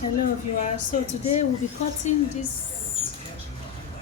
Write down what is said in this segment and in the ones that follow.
Hello viewers, so today we'll be cutting this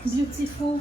beautiful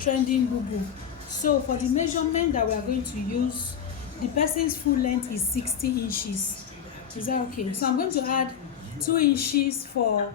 trending bubu. So for the measurement that we are going to use, the person's full length is 60 inches. Is that okay? So I'm going to add 2 inches for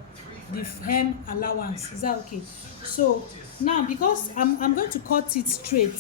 the hem allowance. Is that okay? So now because I'm going to cut it straight.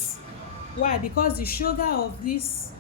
Why? Because the shoulder of this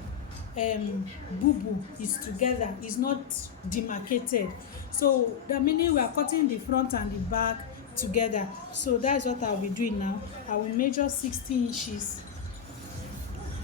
bubu is together, is not demarcated, so that meaning we are cutting the front and the back together. So that's what I'll be doing now. I will measure 60 inches,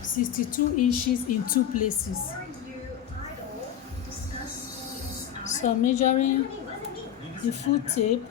62 inches in two places. So I'm measuring the full tape.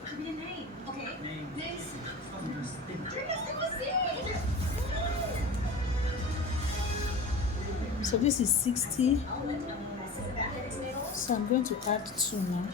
So this is 60. So I'm going to add 2 now.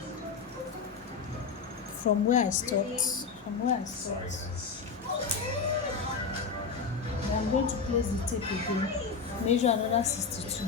From where I stopped. Then I'm going to place the tape again. Measure another 62.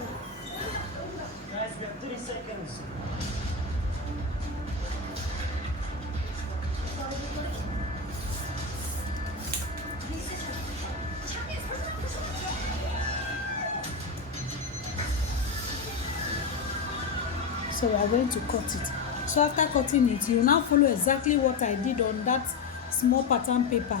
So we are going to cut it. So after cutting it, you now follow exactly what I did on that small pattern paper.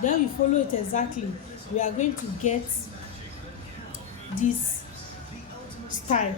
Then you follow it exactly. We are going to get this style.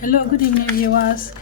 Hello, good evening viewers.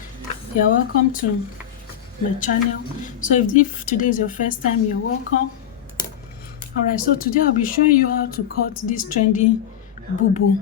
You're welcome to my channel. So if today is your first time, you're welcome. Alright, so today I'll be showing you how to cut this trending bubu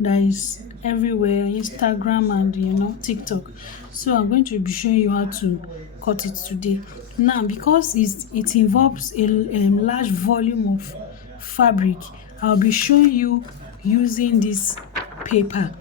that is everywhere, Instagram and TikTok. So I'm going to be showing you how to cut it today. Now because it involves a large volume of fabric, I'll be showing you using this paper.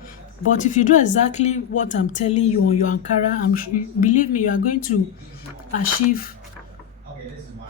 But if you do exactly what I'm telling you on your Ankara, believe me, you are going to achieve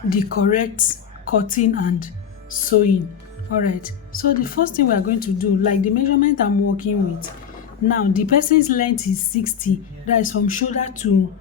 the correct cutting and sewing. Alright, so the first thing we are going to do, like the measurement I'm working with now, the person's length is 60. That is from shoulder to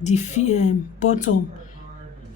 the bottom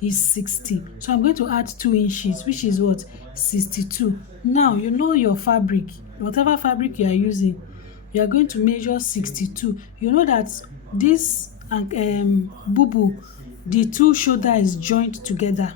is 60. So I'm going to add 2 inches, which is what? 62. Now you know your fabric, whatever fabric you are using, you are going to measure 62. You know that this bubu, the two shoulder is joined together.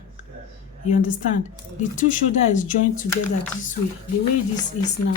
You understand? The two shoulder is joined together this way, the way this is now.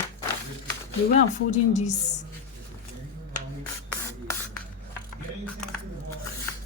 The way I'm folding this,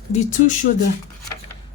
the two shoulder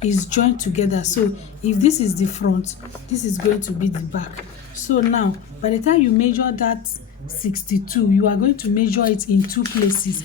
is joined together. So if this is the front, this is going to be the back. So now by the time you measure that 62, you are going to measure it in 2 places,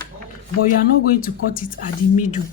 but you are not going to cut it at the middle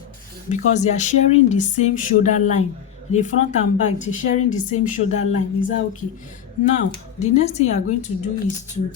because they are sharing the same shoulder line. The front and back, they're sharing the same shoulder line. Is that okay? Now the next thing you are going to do is to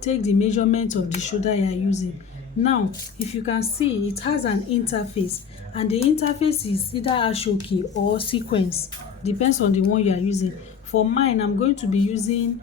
take the measurement of the shoulder you are using. Now if you can see, it has an interface, and the interface is either ashoki or sequence, depends on the one you are using. For mine, I'm going to be using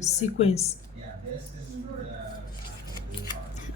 sequence.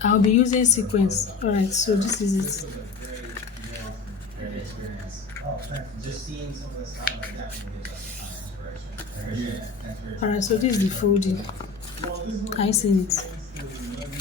I'll be using sequence. Alright, so this is it. Alright, so this is the folding. I see it.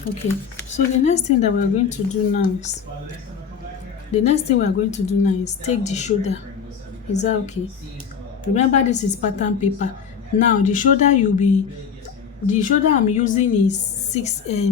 Okay, so the next thing we are going to do now is take the shoulder. Is that okay? Remember, this is pattern paper. Now the shoulder I'm using is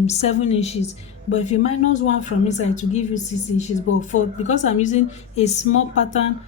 7 inches, but if you minus 1 from inside to give you 6 inches, but because I'm using a small pattern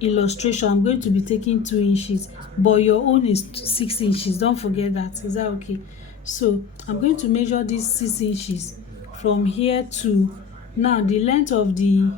illustration, I'm going to be taking 2 inches, but your own is 6 inches. Don't forget that. Is that okay? So I'm going to measure these 6 inches from here to now. The length of the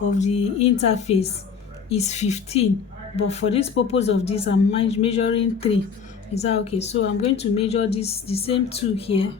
interface is 15, but for this purpose of this, I'm measuring 3. Is that okay? So I'm going to measure this, the same 2 here.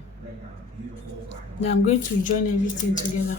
Now I'm going to join everything together.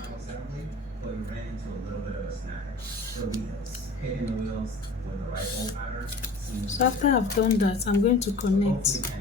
So after I've done that, I'm going to connect.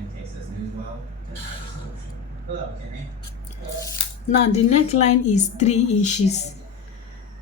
Now the neckline is 3 inches.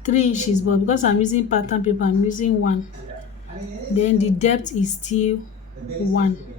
3 inches, but because I'm using pattern paper, I'm using 1. Then the depth is still 1,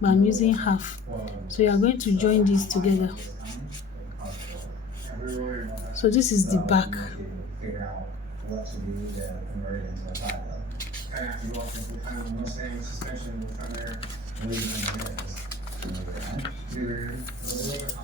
but I'm using half. So you are going to join these together. So this is the back.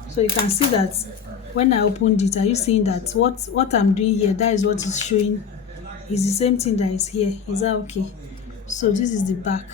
So you can see that when I opened it, are you seeing that what I'm doing here, that is what is showing, is the same thing that is here. Is that okay? So this is the back.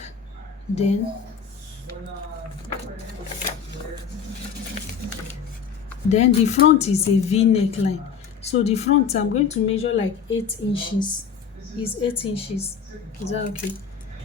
Then the front is a V neckline. So the front, I'm going to measure like 8 inches. Is 8 inches. Is that okay?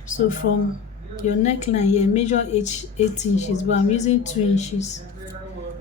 So from your neckline here, measure 8 inches, but I'm using 2 inches.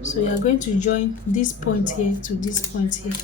So you are going to join this point here to this point here.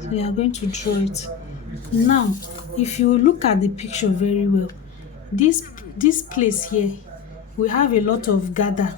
So you are going to draw it. Now, if you look at the picture very well, this place here, we have a lot of gather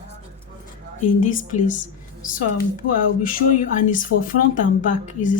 in this place. So I'll be showing you, and it's for front and back. It's the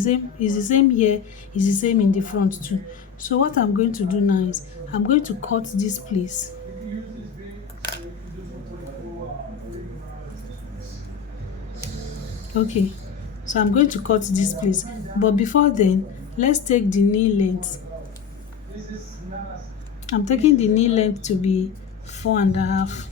same here, it's the same in the front too. So what I'm going to do now is I'm going to cut this place. Okay, so I'm going to cut this place, but before then, let's take the knee length. I'm taking the knee length to be 4.5.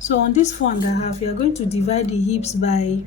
So on this 4.5, you are going to divide the hips by,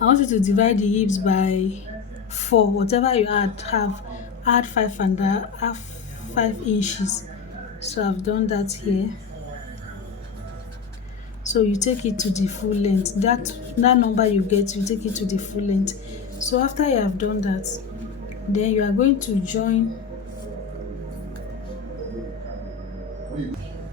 I want you to divide the hips by 4. Whatever you add 5 inches. So I've done that here. So you take it to the full length. That number you get, you take it to the full length. So after you have done that, then you are going to join.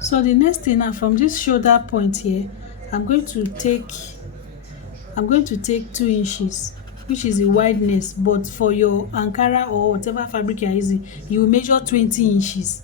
So the next thing now, from this shoulder point here, I'm going to take 2 inches, which is the wideness, but for your Ankara or whatever fabric you are using, you will measure 20 inches.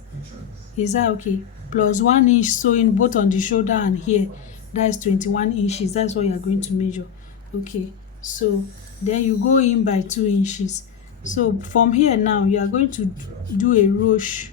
Is that okay? Plus 1 inch sewing both on the shoulder and here, that is 21 inches. That's what you are going to measure. Okay, so then you go in by 2 inches. So from here now, you are going to do a ruche.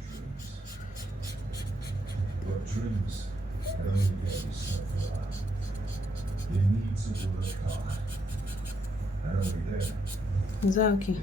Is that okay?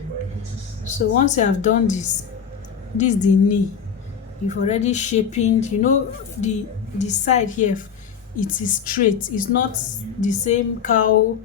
So once you have done this is the knee. You've already shaping, you know, the side here, it is straight. It's not the same cow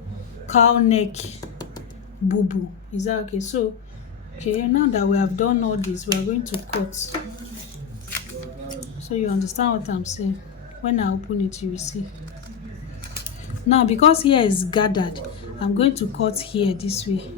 neck bubu. Is that okay? So okay, now that we have done all this, we are going to cut. So you understand what I'm saying? When I open it, you will see. Now because here is gathered, I'm going to cut here this way.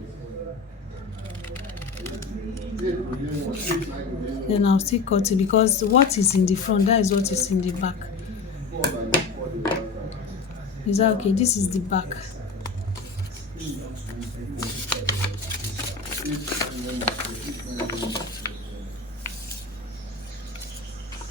Then I'll still cut it, because what is in the front, that is what is in the back. Is that okay? This is the back.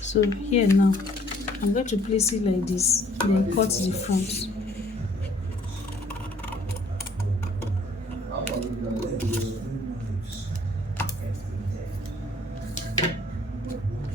So here now, I'm going to place it like this, then cut the front.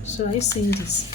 So are you seeing this?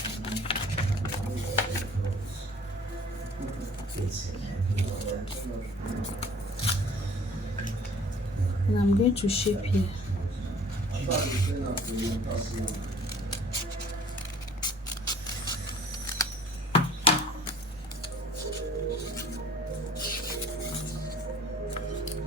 And I'm going to shape here.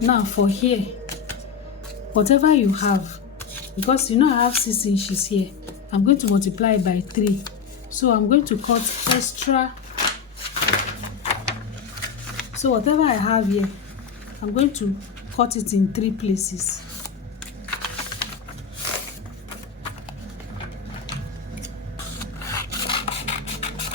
Now for here, whatever you have, because you know I have 6 inches here, I'm going to multiply by 3. So I'm going to cut extra. So whatever I have here, I'm going to cut it in 3 places.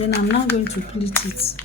Then I'm now going to pleat it.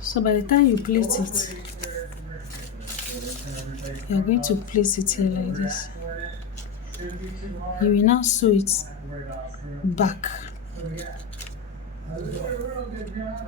So by the time you plait it, you're going to place it here like this. You will now sew it back.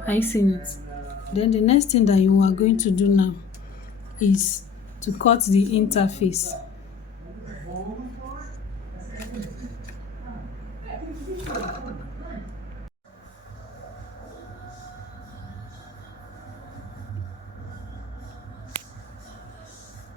Are you seeing it? Then the next thing that you are going to do now is to cut the interface.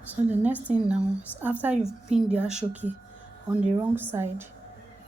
So the next thing now is, after you've pinned the ashoke on the wrong side,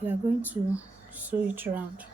you are going to sew it round.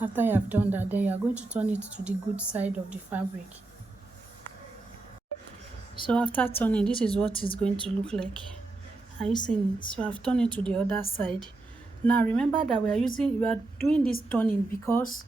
After you have done that, then you are going to turn it to the good side of the fabric. So after turning, this is what it's going to look like. Are you seeing it? So I've turned it to the other side. Now remember that we are doing this turning because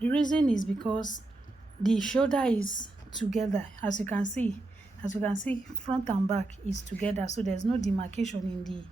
the reason is because the shoulder is together. As you can see, front and back is together, so there's no demarcation in the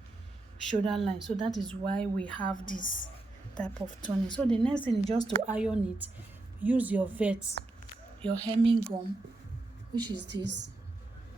shoulder line. So that is why we have this type of turning. So the next thing is just to iron it. Use your vet, your hemming gum, which is this.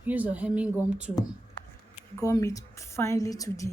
Use your hemming gum to gum it finely to the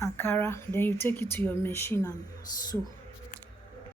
Ankara. Then you take it to your machine and sew.